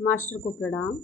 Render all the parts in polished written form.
Master को प्रणाम।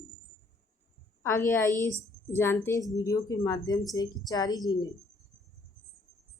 आगे आइए जानते हैं इस वीडियो के माध्यम से कि चारी जी ने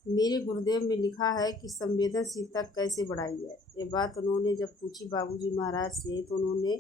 मेरे गुरुदेव में लिखा है कि संवेदनशीलता कैसे बढ़ाई है। ये बात उन्होंने जब पूछी बाबूजी महाराज से तो उन्होंने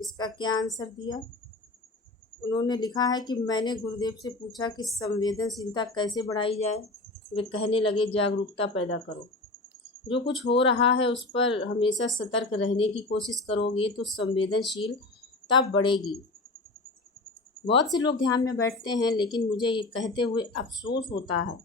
इसका क्या आंसर दिया। उन्होंने लिखा है कि मैंने गुरुदेव से पूछा कि संवेदनशीलता कैसे बढ़ाई जाए। वे कहने लगे, जागरूकता पैदा करो। जो कुछ हो रहा है उस पर हमेशा सतर्क रहने की कोशिश करोगे तो संवेदनशीलता बढ़ेगी। बहुत से लोग ध्यान में बैठते हैं, लेकिन मुझे ये कहते हुए अफसोस होता है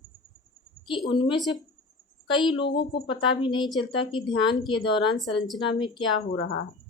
कि उनमें से कई लोगों को पता भी नहीं चलता कि ध्यान के दौरान संरचना में क्या हो रहा है।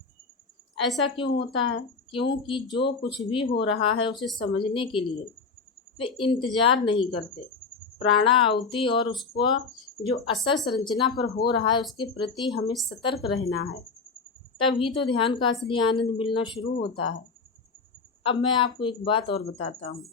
ऐसा क्यों होता है? क्योंकि जो कुछ भी हो रहा है उसे समझने के लिए वे इंतज़ार नहीं करते। प्राणा आहुति और उसको जो असर संरचना पर हो रहा है उसके प्रति हमें सतर्क रहना है, तभी तो ध्यान का असली आनंद मिलना शुरू होता है। अब मैं आपको एक बात और बताता हूँ।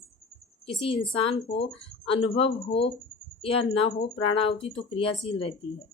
किसी इंसान को अनुभव हो या न हो, प्राणाहुति तो क्रियाशील रहती है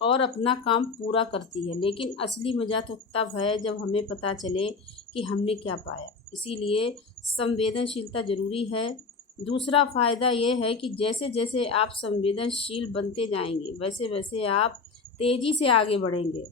और अपना काम पूरा करती है, लेकिन असली मज़ा तो तब है जब हमें पता चले कि हमने क्या पाया। इसीलिए संवेदनशीलता ज़रूरी है। दूसरा फ़ायदा ये है कि जैसे जैसे आप संवेदनशील बनते जाएंगे वैसे वैसे आप तेज़ी से आगे बढ़ेंगे,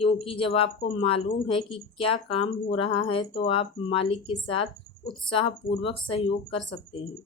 क्योंकि जब आपको मालूम है कि क्या काम हो रहा है तो आप मालिक के साथ उत्साहपूर्वक सहयोग कर सकते हैं।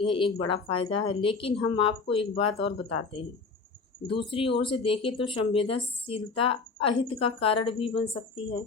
यह एक बड़ा फ़ायदा है। लेकिन हम आपको एक बात और बताते हैं। दूसरी ओर से देखें तो संवेदनशीलता अहित का कारण भी बन सकती है,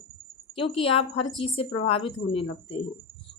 क्योंकि आप हर चीज़ से प्रभावित होने लगते हैं।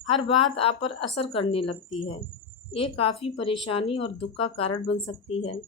हर बात आप पर असर करने लगती है। ये काफ़ी परेशानी और दुख का कारण बन सकती है।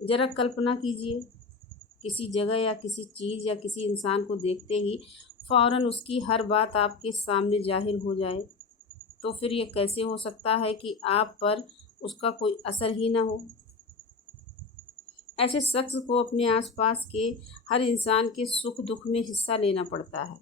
ज़रा कल्पना कीजिए, किसी जगह या किसी चीज़ या किसी इंसान को देखते ही फ़ौरन उसकी हर बात आपके सामने ज़ाहिर हो जाए, तो फिर ये कैसे हो सकता है कि आप पर उसका कोई असर ही ना हो। ऐसे शख्स को अपने आसपास के हर इंसान के सुख दुख में हिस्सा लेना पड़ता है।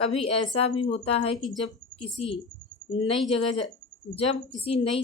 कभी ऐसा भी होता है कि जब किसी नई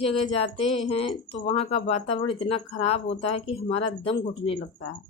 जगह जाते हैं तो वहाँ का वातावरण इतना ख़राब होता है कि हमारा दम घुटने लगता है।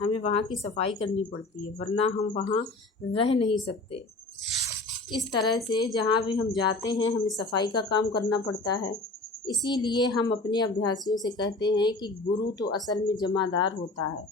हमें वहाँ की सफाई करनी पड़ती है, वरना हम वहाँ रह नहीं सकते। इस तरह से जहाँ भी हम जाते हैं हमें सफाई का काम करना पड़ता है। इसीलिए हम अपने अभ्यासियों से कहते हैं कि गुरु तो असल में जमादार होता है,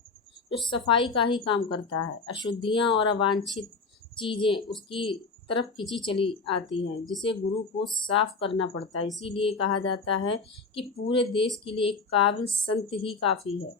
जो सफाई का ही काम करता है। अशुद्धियाँ और अवांछित चीज़ें उसकी तरफ खींची चली आती हैं, जिसे गुरु को साफ करना पड़ता है। इसीलिए कहा जाता है कि पूरे देश के लिए एक काबिल संत ही काफ़ी है।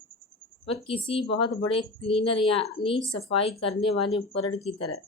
वह किसी बहुत बड़े क्लीनर यानी सफाई करने वाले उपकरण की तरह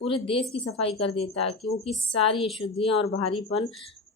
पूरे देश की सफाई कर देता है, क्योंकि सारी अशुद्धियाँ और भारीपन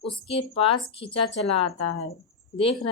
उसके पास खींचा चला आता है। देख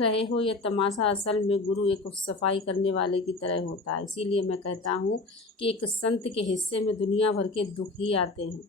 रहे हो यह तमाशा। असल में गुरु एक सफाई करने वाले की तरह होता है। इसीलिए मैं कहता हूँ कि एक संत के हिस्से में दुनिया भर के दुख ही आते हैं।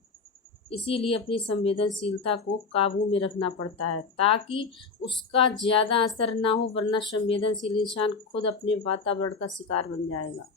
इसीलिए अपनी संवेदनशीलता को काबू में रखना पड़ता है ताकि उसका ज़्यादा असर ना हो, वरना संवेदनशील इंसान खुद अपने वातावरण का शिकार बन जाएगा।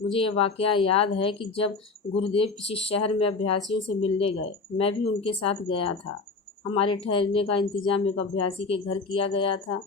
मुझे ये वाक़या याद है कि जब गुरुदेव किसी शहर में अभ्यासियों से मिलने गए, मैं भी उनके साथ गया था। हमारे ठहरने का इंतज़ाम एक अभ्यासी के घर किया गया था।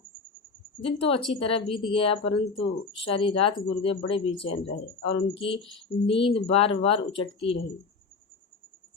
दिन तो अच्छी तरह बीत गया, परंतु सारी रात गुरुदेव बड़े बेचैन रहे और उनकी नींद बार बार उचटती रही।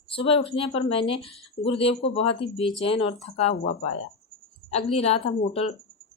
सुबह उठने पर मैंने गुरुदेव को बहुत ही बेचैन और थका हुआ पाया। अगली रात हम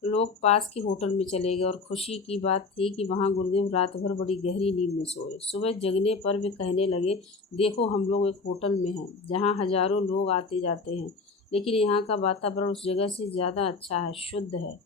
लोग पास के होटल में चले गए और खुशी की बात थी कि वहाँ गुरुदेव रात भर बड़ी गहरी नींद में सोए। सुबह जगने पर वे कहने लगे, देखो हम लोग एक होटल में हैं जहाँ हज़ारों लोग आते जाते हैं, लेकिन यहाँ का वातावरण उस जगह से ज़्यादा अच्छा है, शुद्ध है।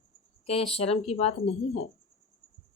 क्या यह शर्म की बात नहीं है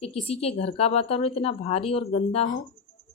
कि किसी के घर का वातावरण इतना भारी और गंदा हो,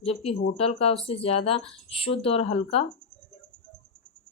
जबकि होटल का उससे ज़्यादा शुद्ध और हल्का?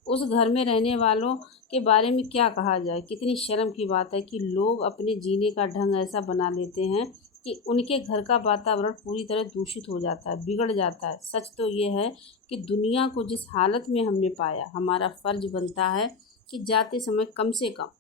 उस घर में रहने वालों के बारे में क्या कहा जाए। कितनी शर्म की बात है कि लोग अपने जीने का ढंग ऐसा बना लेते हैं कि उनके घर का वातावरण पूरी तरह दूषित हो जाता है, बिगड़ जाता है। सच तो ये है कि दुनिया को जिस हालत में हमने पाया, हमारा फ़र्ज बनता है कि जाते समय कम से कम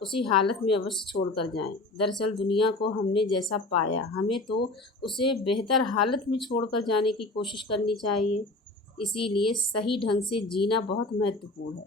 उसी हालत में अवश्य छोड़ कर जाएं। दरअसल दुनिया को हमने जैसा पाया, हमें तो उसे बेहतर हालत में छोड़ कर जाने की कोशिश करनी चाहिए। इसीलिए सही ढंग से जीना बहुत महत्वपूर्ण है।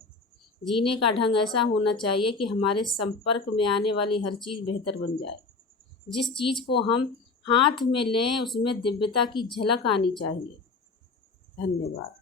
जीने का ढंग ऐसा होना चाहिए कि हमारे संपर्क में आने वाली हर चीज़ बेहतर बन जाए। जिस चीज़ को हम हाथ में लें उसमें दिव्यता की झलक आनी चाहिए। धन्यवाद।